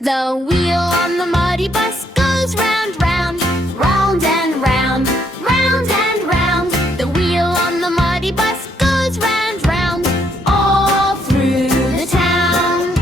The wheel on the muddy bus goes round, round, round and round, round and round. The wheel on the muddy bus goes round, round, all through the town.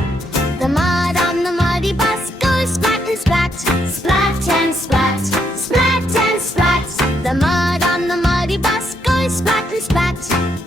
The mud on the muddy bus goes splat and splat, splat and splat, splat and splat. The mud on the muddy bus goes splat and splat,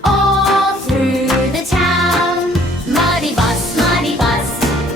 all through the town. Muddy bus, muddy bus,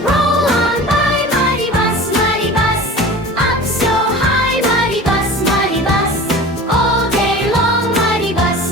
roll on by, muddy bus, up so high, muddy bus, all day long, muddy bus,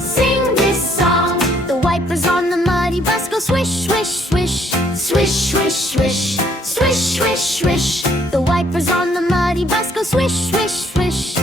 sing this song. The wipers on the muddy bus go swish, swish, swish, swish, swish, swish, swish, swish, swish. The wipers on the muddy bus go swish, swish, swish.